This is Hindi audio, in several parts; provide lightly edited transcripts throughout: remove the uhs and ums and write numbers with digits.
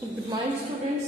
Good morning students.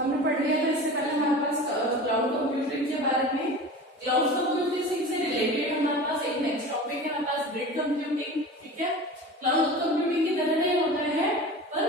हमने पढ़ लिया था इससे पहले हमारे पास क्लाउड कंप्यूटिंग के बारे में। क्लाउड कंप्यूटिंग से रिलेटेड हमारे पास एक नेक्स्ट टॉपिक है, हमारे पास ग्रिड कंप्यूटिंग। ठीक है, क्लाउड कंप्यूटिंग की तरह नहीं होता है, पर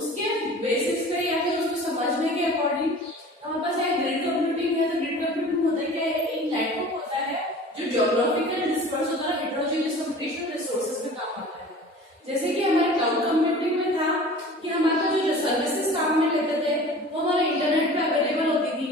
उसके बेसिक्स पे या फिर उसको समझने के अकॉर्डिंग हमारे पास है ग्रिड कंप्यूटिंग है। तो ग्रिड कंप्यूटिंग होता है क्या, एक नेटवर्क होता है जो ज्योग्राफिकल डिस्पर्स होता है, हेटेरोजेनियस कंप्यूटेशनल रिसोर्सेज में काम आता है। जैसे कि हमारे क्लाउड कंप्यूटिंग में था कि हमारे पास जो सर्विसेज काम में लेते थे वो हमारे इंटरनेट पे अवेलेबल होती थी।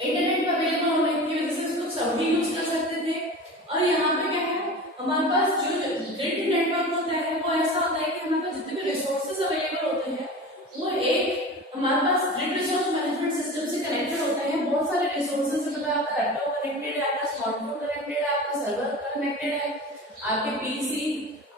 इंटरनेट पे अवेलेबल होने की वजह से उसको सभी यूज कर सकते थे। और यहाँ पे क्या है, हमारे पास जो ग्रिड नेटवर्क होता है वो ऐसा होता है कि हमारे पास जितने भी रिसोर्सेज अवेलेबल होते हैं वो एक हमारे पास ग्रिड रिसोर्स मैनेजमेंट सिस्टम से कनेक्टेड होते हैं। बहुत सारे रिसोर्सेज, मतलब आपका लैपटॉप कनेक्टेड है, आपका स्मार्टफोन कनेक्टेड है, आपका सर्वर कनेक्टेड है, आपके पीसी,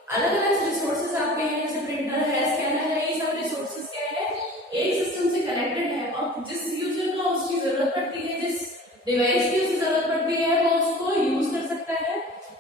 अलग अलग रिसोर्सेज आपके हैं, जैसे प्रिंटर है, स्कैनर है, ये सब रिसोर्सेज क्या है, एक सिस्टम से कनेक्टेड है। और जिस यूजर को उसकी जरूरत पड़ती है, जिस डिवाइस की उसकी जरूरत पड़ती है, वो उसको यूज कर सकता है।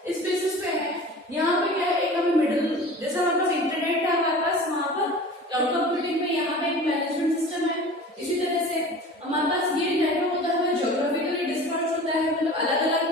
इस बेसिस पे है। यहाँ पे क्या है, एक हमें मिडिल, जैसे हमारे पास इंटरनेट है हमारे पास, वहां पर क्लाउड कंप्यूटिंग में यहाँ पे एक मैनेजमेंट सिस्टम है। इसी तरह से हमारे पास ये नेटवर्क होता है, ज्योग्राफिकली डिस्पर्स होता है, मतलब अलग अलग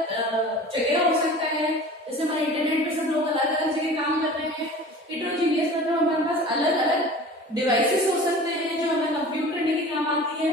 जगह हो सकता है। जैसे हमारे इंटरनेट पे सब लोग अलग अलग जगह काम कर रहे हैं। हेटेरोजेनियस मतलब हमारे पास अलग अलग डिवाइसेस हो सकते हैं जो हमें कंप्यूट करने के काम आती है।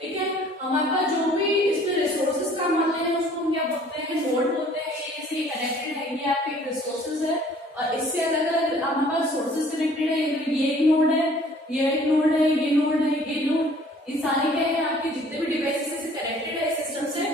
ठीक है, हमारे पास जो भी इसमें रिसोर्सेज काम आते हैं उसको हम क्या बोलते हैं, नोड बोलते हैं। ये कनेक्टेड है, ये आपके रिसोर्सेज है और इससे अलग अलग हमारे पास सोर्सेज कनेक्टेड है। ये एक नोड है, ये एक नोड है, ये नोड है, ये नोड, ये सारे क्या है आपके जितने भी डिवाइसेस से कनेक्टेड है सिस्टम से,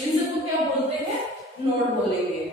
इन सबको क्या बोलते हैं, नोड बोलेंगे।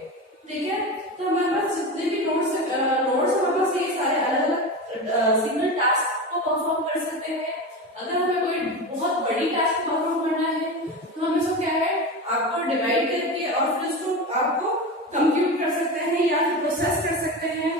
ठीक है, तो हमारे पास जितने भी नोड्स हमारे पास ये सारे अलग अलग सिंगल टास्क को परफॉर्म कर सकते हैं। अगर हमें कोई बहुत बड़ी टास्क परफॉर्म करना है तो हम इसको क्या है, आपको डिवाइड करके और फिर उसको आपको कंप्यूट कर सकते हैं या फिर प्रोसेस कर सकते हैं।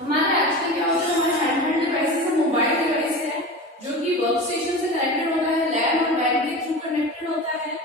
हमारे आजकल क्या होता है, हमारे हैंडहेल्ड डिवाइसेस है, मोबाइल डिवाइस है जो कि वर्क स्टेशन से कनेक्टेड होता है, लैन और वैन के थ्रू कनेक्टेड होता है।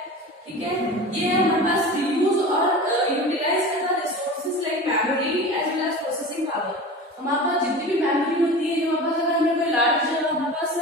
ठीक है, ये हमारे पास रीयूज और यूटिलाइज करता resources like memory as well as processing power. हमारे पास जितनी भी मेमोरी होती है, हमारे पास अगर हमने कोई लार्ज हमारे पास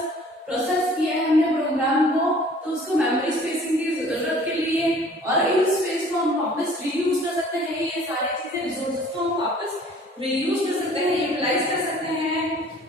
प्रोसेस किया है हमने प्रोग्राम को, तो उसको मेमोरी स्पेसिंग की जरूरत के लिए और इन स्पेस को हम वापस रीयूज कर सकते हैं। ये सारी चीजें रिसोर्सेज को हम वापस रीयूज कर सकते हैं, यूटिलाइज कर सकते हैं।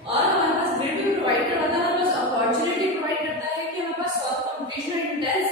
और हमारे पास ग्रिड भी प्रोवाइड करवाता है, हमारे पास अपॉर्चुनिटी प्रोवाइड करता है कि हमारे पास सॉल्व कंप्यूटेशनल इंटेंस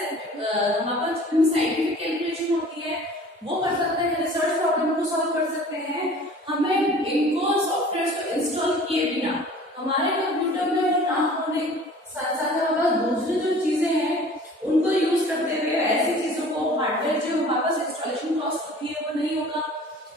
हमारे पास जितनी साइंटिफिक कैलकुलेशन होती है वो कर सकते हैं, रिसर्च प्रॉब्लम को सॉल्व कर सकते हैं। हमें इनको सॉफ्टवेयर को इंस्टॉल किए बिना हमारे कंप्यूटर में वो ना होने साथ साथ हमारे पास दूसरी जो चीजें हैं उनको यूज करते हुए ऐसी चीजों को हार्डवेयर जो हमारे पास इंस्टॉलेशन कॉस्ट होती है वो नहीं होगा।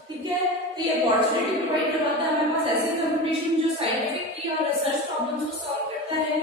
ठीक है, तो ये अपॉर्चुनिटी प्रोवाइड करवाता है हमारे पास ऐसे कंप्यूटेशन जो साइंटिफिक की और रिसर्च प्रॉब्लम्स को सॉल्व करता है।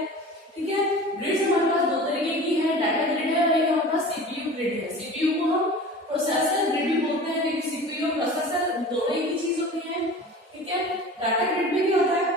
ठीक है, ग्रिड्स हमारे पास दो तरीके की है, डाटा ग्रिड है और एक हमारे पास सीपीयू ग्रिड है। सीपीयू को हम प्रोसेसर ग्रिड भी बोलते हैं, क्योंकि सीपीयू और प्रोसेसर दोनों ही चीज होती है। ठीक है, डाटा ग्रिड में क्या होता है,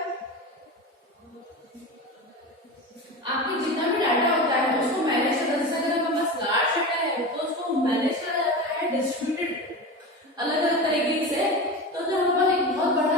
आपके जितना भी डाटा होता है उसको मैनेज करना, जैसे अगर हमारे पास लार्ज डाटा है तो उसको मैनेज करा जाता है डिस्ट्रीब्यूटेड अलग अलग तरीके से। तो अगर हमारे पास एक बहुत बड़ा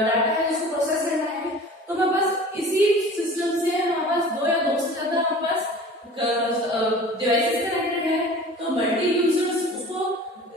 डाटा है जिसको प्रोसेस करना है तो हमारे पास इसी सिस्टम से हमारे पास दो या दो से ज्यादा हमारे पास डिवाइसेस कनेक्टेड है, तो मल्टी यूजर्स उसको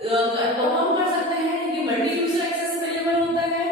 परफॉर्म कर सकते हैं। ये मल्टी यूजर एक्सेस अवेलेबल होता है।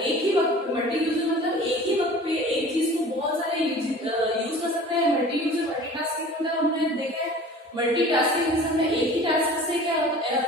एक ही वक्त मल्टी यूजर मतलब एक ही वक्त पे एक चीज को बहुत सारे यूज कर सकते हैं। मल्टी यूजर मल्टीटास्किंग होता है, हमने देखा है मल्टीटास्किंग में एक ही टास्क से क्या होता है,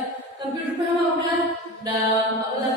कंप्यूटर पे हम अपना मतलब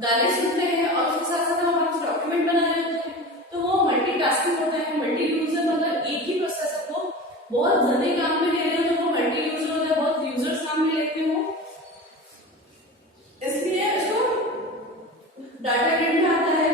गाने सुनते हैं और उसके साथ साथ हम अपना डॉक्यूमेंट बना रहे होते हैं, तो वो मल्टीटास्किंग होता है। मल्टी यूजर मतलब एक ही प्रोसेसर को बहुत ज्यादा काम में ले रहे हो तो वो मल्टी यूजर होता है, बहुत यूजर्स काम में लेते हो, इसलिए इसको डाटा ग्रिड में आता है।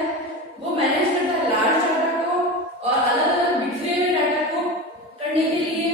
वो मैनेज करता है लार्ज डाटा को और अलग अलग बिखरे हुए डाटा को करने के लिए।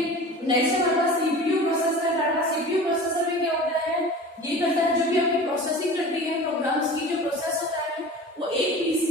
नेक्स्ट हमारे पास CPU processor data. CPU processor में क्या होता है, ये करता है जो भी अपनी प्रोसेसिंग करती है प्रोग्राम्स की, जो प्रोसेस होता है वो एक piece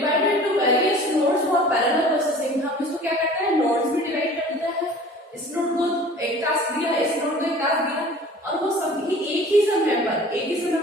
divided to various nodes for parallel processing. हम इसको क्या करते हैं, नोड्स में डिवाइड कर देते हैं। इस नोड को एक टास्क दिया, इस नोड को एक टास्क दिया, और वो सभी एक ही समय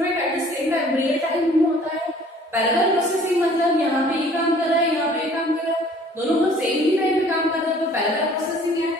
में at the same time real time में होता है। पैरेलल प्रोसेसिंग मतलब यहाँ पे ये काम कर रहा है, यहाँ पे ये काम कर रहा है, दोनों को सेम ही टाइम पे काम कर रहा है, तो पैरेलल प्रोसेसिंग है।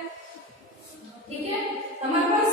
ठीक है, हमारे पास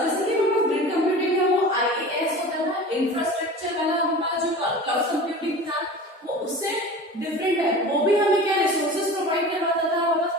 जैसे कि हमारे पास ग्रिड कंप्यूटिंग है, वो आईएएस होता है ना, इंफ्रास्ट्रक्चर वाला हमारे पास जो क्लाउड कंप्यूटिंग था वो उससे डिफरेंट है। वो भी हमें क्या रिसोर्सेज प्रोवाइड करवाता था हमारे पास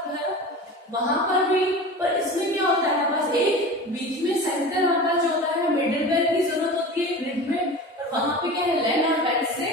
वहां पर भी, पर इसमें क्या होता है हमारे पास एक बीच में सेंटर हमारे पास जो होता है, मिडिलवेयर की जरूरत होती है ग्रिड में, और वहां पे क्या है लैन और बैंड से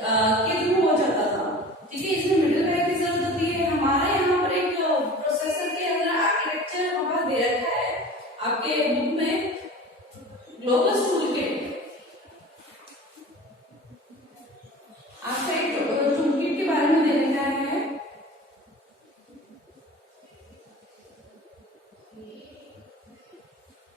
के थ्रू हो जाता था। ठीक है, इसमें मिडिलवेयर की जरूरत होती है। हमारे यहाँ पर एक प्रोसेसर के अंदर आर्किटेक्चर हमारा दे रखा है आपके बुक में, ग्लोबस टूलकिट। आपका एक टूलकिट के बारे में दे रखा है।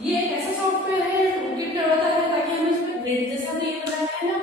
ये एक ऐसा सॉफ्टवेयर है टूलकिट करवाता है ताकि हम इसमें ग्रिड जैसा तो ये बनाया है ना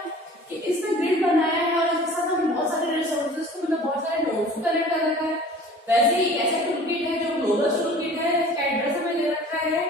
कि इसमें ग्रिड बनाया है और इसके साथ हम बहुत सारे रिसोर्सेज को मतलब बहुत सारे नोड्स को कनेक्ट कर रखा है। वैसे ही ऐसा टूलकिट है जो ग्लोबस टूलकिट है, इसका एड्रेस हमें दे रखा है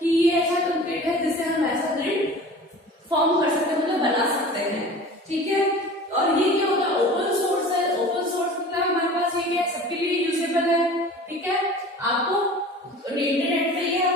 कि ये ऐसा टूलकिट है जिससे हम ऐसा ग्रिड फॉर्म कर सकते हैं, मतलब बना सकते हैं। ठीक है, और ये क्या होता है, ओपन सोर्स है। ओपन सोर्स मतलब हमारे पास ये क्या है, सबके लिए यूजेबल है। ठीक है, आपको इंटरनेट पे ये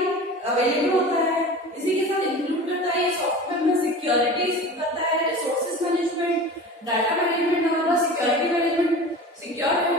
अवेलेबल होता है। इसी के साथ इंक्लूड करता है ये सॉफ्टवेयर में सिक्योरिटी करता है, रिसोर्सेज मैनेजमेंट, डाटा मैनेजमेंट। हमारे पास सिक्योरिटी मैनेजमेंट सिक्योर है,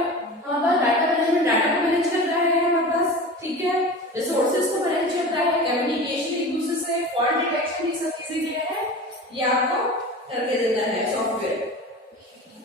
हमारे पास डाटा मैनेजमेंट डाटा को मैनेज करता है हमारे पास। ठीक है, रिसोर्सेज को मैनेज करता है, कम्युनिकेशन एक दूसरे से, फॉल्ट डिटेक्शन, ये सब चीजें क्या है ये आपको करके देता है सॉफ्टवेयर।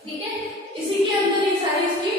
ठीक है, इसी के अंदर एक सारी इसकी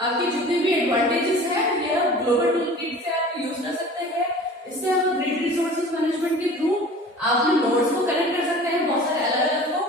आपके जितने भी एडवांटेजेस है ये ग्लोबल टूलकिट से आप यूज कर सकते हैं। इससे आप ग्रिड रिसोर्सेज मैनेजमेंट के थ्रू आप अपने नोड्स को कनेक्ट कर सकते हैं, बहुत सारे अलग अलग को।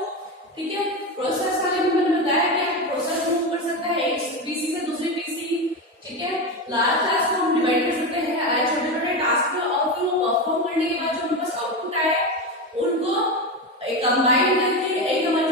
ठीक है, प्रोसेस वाले में मैंने बताया कि आप प्रोसेस मूव कर सकता है एक पीसी से दूसरे पीसी। ठीक है, लार्ज टास्क को हम डिवाइड कर सकते हैं छोटे छोटे टास्क में, और फिर वो परफॉर्म करने के बाद जो हमारे पास आउटपुट आए उनको कंबाइन करके एक हमारा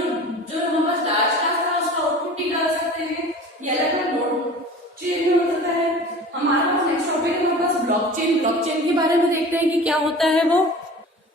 जो हमारे पास लार्ज टास्क था उसका आउटपुट निकाल सकते हैं। ये अलग अलग नोड चेन में हो सकता है। हमारे पास नेक्स्ट टॉपिक है हमारे पास ब्लॉकचेन। ब्लॉकचेन के बारे में देखते हैं कि क्या होता है वो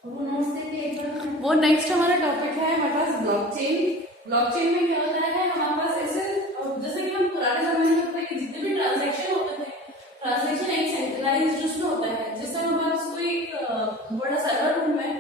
नोट्स देखते हैं एक बार। वो नेक्स्ट हमारा टॉपिक है हमारे पास ब्लॉकचेन। ब्लॉकचेन में क्या होता है हमारे पास ऐसे, जैसे कि हम पुराने जमाने में होता है कि जितने भी ट्रांजैक्शन होते थे, ट्रांजैक्शन एक सेंट्रलाइज्ड उसमें होता है। जिस टाइम हमारे पास कोई एक बड़ा सर्वर रूम है,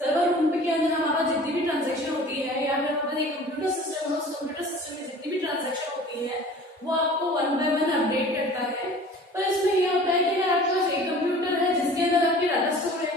सर्वर रूम पे के अंदर हमारा जितनी भी ट्रांजैक्शन होती है या फिर हमारे एक कंप्यूटर सिस्टम है, उस कंप्यूटर सिस्टम में जितनी भी ट्रांजैक्शन होती है वो आपको 1 by 1 अपडेट करता है। पर इसमें यह होता है कि अगर आपके पास एक कंप्यूटर है जिसके अंदर आपके डाटा स्टोर है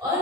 और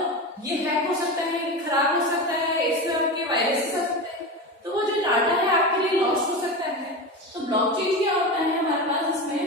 ये हैक हो सकता है, खराब हो सकता है, इसमें आपके वायरसेस आ सकते हैं, तो वो जो डाटा है आपके लिए लॉस्ट हो सकता है। तो ब्लॉकचेन क्या होता है हमारे पास, इसमें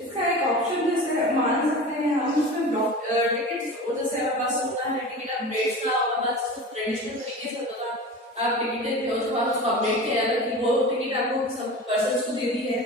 इसका एक ऑप्शन जैसे मान सकते हैं हम, इसमें ब्लॉक टिकट जैसे हमारे पास होता है टिकट अपडेट्स का, हमारे पास ट्रेडिशनल तरीके से होता था, आप टिकट देते हो उसके बाद उसको अपडेट किया जाता है कि वो टिकट आपको सब पर्सन को दे दी है।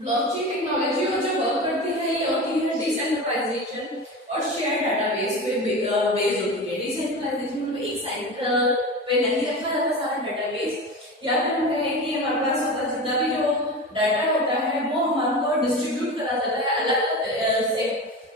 ब्लॉकचेन टेक्नोलॉजी और जो वर्क करती है ये होती है डिसेंट्रलाइजेशन और शेयर डाटाबेस पे बेस्ड होती है। डिसेंट्रलाइजेशन मतलब एक सेंटर पे नहीं रखा जाता सारा डाटाबेस, या फिर हम कहें कि हमारे पास होता जितना भी जो डाटा होता है वो हमारे को डिस्ट्रीब्यूट करा जाता है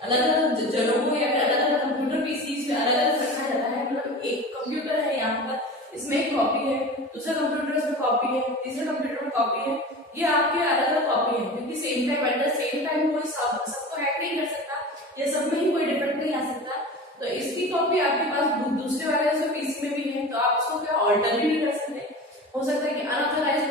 अलग अलग जनों को, या फिर अलग अलग कंप्यूटर पीसीज में अलग अलग रखा जाता है। मतलब एक कंप्यूटर है यहाँ पर, इसमें एक कॉपी है, दूसरा कंप्यूटर इसमें कॉपी है, तीसरे कंप्यूटर में कॉपी है, ये आपके अलग अलग कॉपी है, क्योंकि same time at the same time कोई सबको हैक नहीं कर सकता, ये सब में ही कोई डिफरेंट नहीं आ सकता। तो इसकी कॉपी आपके पास दूसरे वाले पीसी में भी है, तो आप इसको क्या ऑल्टर भी नहीं कर सकते। हो सकता है कि अनऑथराइज्ड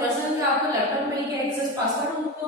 पर्सन का आपको लैपटॉप मिल गया एक्सेस पासवर्ड, उनको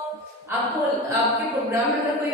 आपको आपके प्रोग्राम में अगर कोई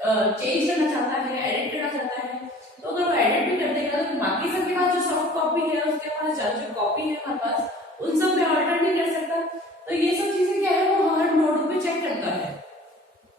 चेंज करना चाहता है, एडिट करना चाहता है, तो अगर वो एडिट भी कर देगा तो बाकी सबके पास जो सॉफ्ट कॉपी है उसके पास जो कॉपी है हमारे पास उन सब पे ऑल्टर नहीं कर सकता। तो ये सब चीजें क्या है वो हमारे नोड पे चेक करता है।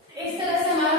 इस तरह से हमारा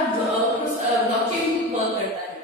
ब्लॉकचेन वर्क करता है।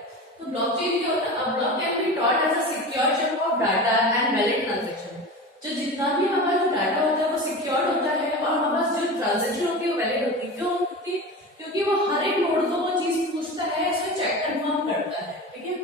ट्रांजेक्शन होती है वो वैलिड होती है। क्यों होती है? क्योंकि वो हर एक नोड को वो चीज पूछता है, इसको चेक कंफर्म करता है, ठीक है।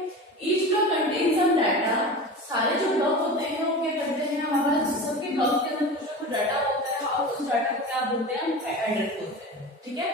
Each block contains some data, सारे जो ब्लॉक होते हैं वो क्या करते हैं, हमारे सबके ब्लॉक के अंदर कुछ ना कुछ डाटा होता है और उस डाटा को क्या बोलते हैं, एड्रेस बोलते हैं, ठीक है।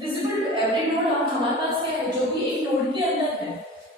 विजिबल टू एवरी नोड, और हमारे पास क्या है, जो भी एक नोड के अंदर है,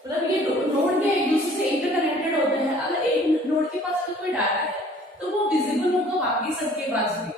मतलब ये नोड के एक दूसरे से इंटरकनेक्टेड होते हैं। अगर एक नोड के पास अगर कोई डाटा है तो वो विजिबल होगा बाकी सबके पास भी,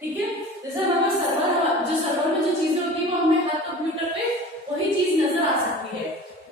ठीक है। जैसे हमारे सर्वर, जो सर्वर में जो चीजें होती है वो हमें हर कंप्यूटर पे वही चीज नजर आ सकती है।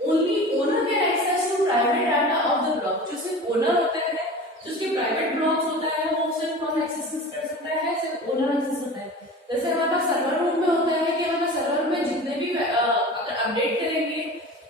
Only owner can access to private data of the block, जो सिर्फ ओनर होता है, जो उसके प्राइवेट ब्लॉक्स होता है वो सिर्फ कौन एक्सेस कर सकता है, सिर्फ ओनर एक्सेस होता है। जैसे हमारे पास सर्वर रूम में होता है कि हमारे सर्वर में जितने भी अगर अपडेट करेंगे,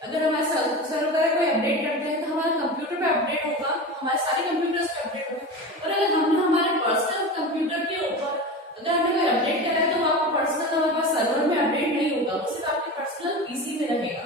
अगर हमारे सर्वर कोई अपडेट करते हैं तो हमारे कंप्यूटर पे अपडेट होगा, हमारे सारे कंप्यूटर्स पे अपडेट होगा। और अगर हमने हमारे पर्सनल कंप्यूटर के ऊपर अगर हमने कोई अपडेट करा है तो वो आपको पर्सनल हमारे पास सर्वर में अपडेट नहीं होगा, वो सिर्फ आपके पर्सनल पीसी में रहेगा,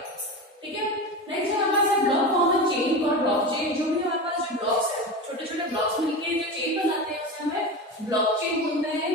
ठीक है। नेक्स्ट हमारे पास ब्लॉक फॉर्म चेन और ब्लॉक चेन। जो भी हमारे पास जो ब्लॉक्स है, छोटे छोटे ब्लॉक्स मिलके जो चेन बनाते हैं उसे हमें ब्लॉक चेन बोलते हैं,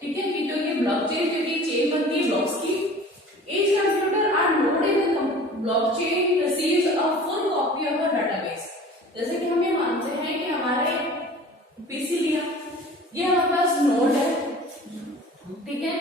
ठीक है। कि तो ये ब्लॉक चेन क्योंकि चेन बनती है ब्लॉक्स की। Each computer are node in the blockchain receives a full copy of a database। जैसे कि हम ये मानते हैं कि हमारे पीसी लिया, ये हमारे पास नोड है, ठीक है।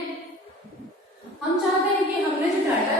हम चाहते हैं कि हमने जो डाटा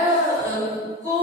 को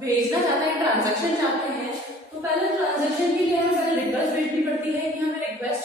भेजना चाहते हैं, ट्रांजैक्शन चाहते हैं, तो पहले ट्रांजैक्शन के लिए हमें पहले रिक्वेस्ट भेजनी पड़ती है कि हमें रिक्वेस्ट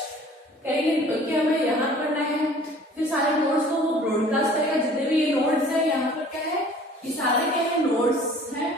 करेंगे कि हमें यहाँ करना है, फिर सारे नोड्स को वो ब्रॉडकास्ट करेगा। जितने भी ये नोड्स है यहाँ पर क्या है, ये सारे क्या है, नोड्स हैं,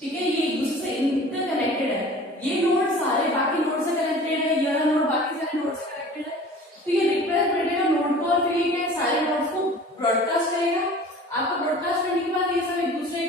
ठीक है। ये एक दूसरे से इंटरकनेक्टेड है, ये नोड सारे बाकी नोड से कनेक्टेड है, यह नोड बाकी सारे नोड से कनेक्टेड है। तो ये रिक्वेस्ट भेजेगा नोड को और फिर ये क्या है, सारे नोड्स को ब्रॉडकास्ट करेगा। आपको ब्रॉडकास्ट करने के बाद ये सब एक दूसरे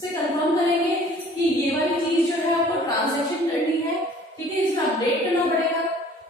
से कंफर्म करेंगे कि ये वाली चीज जो है आपको ट्रांजैक्शन करनी है, ठीक है, इसमें अपडेट करना पड़ेगा।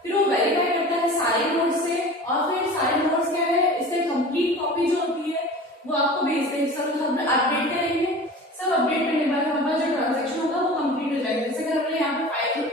फिर वो वेरीफाई करता है सारे नोड से और फिर सारे नोड्स क्या है, इससे कंप्लीट कॉपी जो होती है वो आपको भेज देंगे, सब अपडेट करेंगे। सब अपडेट करने के बाद हमारे पास जो ट्रांजैक्शन होगा वो कंप्लीट हो जाएगा। जैसे अगर हमने यहाँ पे फाइल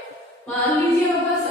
मान लीजिए हमारे पास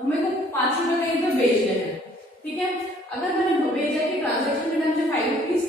हमें को 5 रुपए कहीं पे भेजने हैं, ठीक है। अगर मैंने भेजा कि ट्रांजैक्शन के टाइम से 5 रुपीज,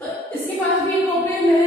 तो इसके पास भी एक कॉपी है मेरे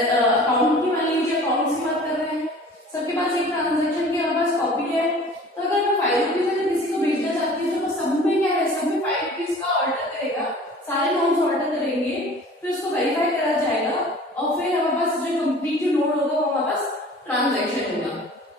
अकाउंट की, मान लीजिए अकाउंट से बात कर रहे हैं, सबके पास एक ट्रांजैक्शन की हमारे पास कॉपी है। तो अगर मैं 5 रुपीज अगर किसी को भेजना चाहती हूँ तो वो सब में क्या है, सब में 5 रुपीज का ऑर्डर करेगा, सारे नोड्स ऑर्डर करेंगे, फिर उसको वेरीफाई करा जाएगा और फिर हमारे पास जो कंप्लीट जो नोड होगा वो हमारे पास ट्रांजैक्शन होगा,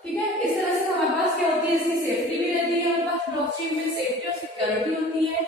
ठीक है। इस तरह से हमारे पास क्या होती है, इसकी सेफ्टी भी रहती है, हमारे पास ब्लॉकचेन में सेफ्टी और सिक्योरिटी होती है।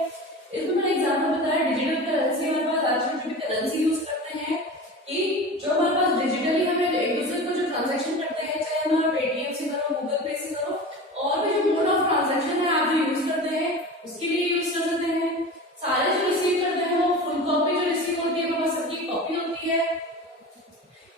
इसमें मैंने एग्जांपल बताया डिजिटल करेंसी, हमारे पास आजकल जो भी करेंसी यूज करते हैं कि जो हमारे पास डिजिटली हमें एक दूसरे को जो ट्रांजैक्शन करते हैं, चाहे हमारा पेटीएम से करो, गूगल पे से करो, और भी जो मोड ऑफ ट्रांजैक्शन है आप जो यूज करते हैं उसके लिए यूज कर सकते हैं। सारे जो रिसीव करते हैं वो फुल कॉपी जो रिसीव होती है वो सबकी कॉपी होती है।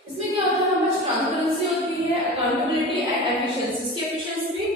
इसमें क्या होता है, हमारे पास ट्रांसपेरेंसी होती है, अकाउंटेबिलिटी एंड एफिशिएंसी, इसकी एफिशिएंसी भी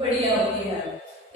बढ़िया होती है।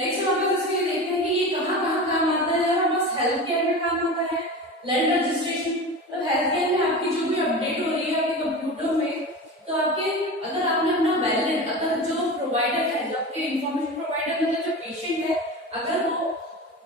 नेक्स्ट हमारे पास इसके देखते हैं कि ये कहाँ कहाँ काम आता है। हमारे पास हेल्थ केयर में काम आता है, लैंड रजिस्ट्रेशन, तो हेल्थ केयर में आपकी जो भी अपडेट हो रही है आपके कंप्यूटर में, तो आपके अगर आपने अपना वैलिड, अगर जो प्रोवाइडर है, जो आपके इंफॉर्मेशन प्रोवाइडर मतलब जो पेशेंट है, अगर वो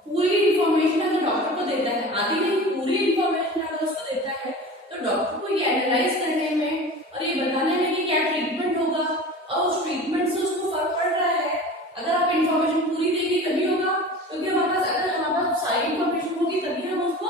पूरी इंफॉर्मेशन अगर डॉक्टर को देता है, आधी नहीं पूरी इंफॉर्मेशन अगर उसको देता है, तो डॉक्टर को ये एनालाइज करने में और ये बताने में कि क्या ट्रीटमेंट होगा और उस ट्रीटमेंट से उसको फर्क पड़ रहा है, अगर आप इंफॉर्मेशन पूरी देंगे तभी होगा, क्योंकि हमारे पास अगर हमारे पास सारी इंफॉर्मेशन होगी तभी हम उसको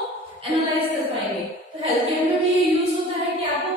एनालाइज कर पाएंगे। तो हेल्थ केयर में भी ये यूज होता है कि आपको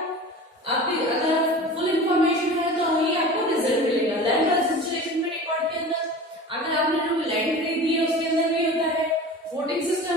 आपकी अगर फुल इंफॉर्मेशन है तो ही आपको रिजल्ट मिलेगा। लैंड रजिस्ट्रेशन में रिकॉर्ड के अंदर अगर आपने जो लैंड खरीदी है उसके अंदर भी होता है। वोटिंग सिस्टम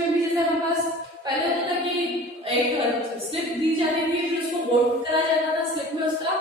में भी जैसे हमारे पास पहले होता था कि एक स्लिप दी जाती थी, फिर उसको वोट करा जाता था, स्लिप में उसका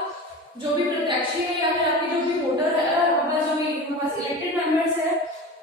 जो भी प्रत्याशी है या फिर आपके जो भी वोटर है, हमारे जो भी हमारे पास इलेक्टेड मेंबर्स है,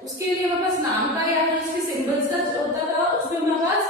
उसके लिए हमारे पास नाम का या फिर उसके सिंबल्स का होता था, उसमें हमारे पास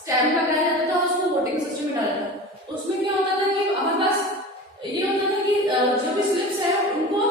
स्टैम्प लगाया जाता था, उसको वोटिंग सिस्टम में डाला था। उसमें क्या होता था कि हमारे पास ये होता था कि जो भी स्लिप्स है उनको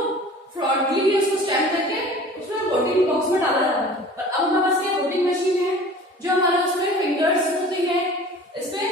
फ्रॉडली भी उसको स्टैम्प करके उसमें वोटिंग बॉक्स में डाला जाता था। पर अब हमारे पास क्या वोटिंग मशीन है जो हमारा उसमें फिंगर्स होती है, इसमें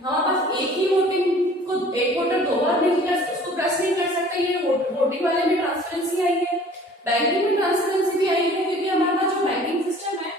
हमारे पास एक ही वोटिंग को एक वोटर 2 बार नहीं कर, उसको प्रेस नहीं कर सकता। ये वोटिंग वाले में ट्रांसपेरेंसी आई है, बैंकिंग में ट्रांसपेरेंसी भी आई है, क्योंकि हमारे पास जो बैंकिंग सिस्टम है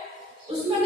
उसमें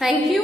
थैंक यू।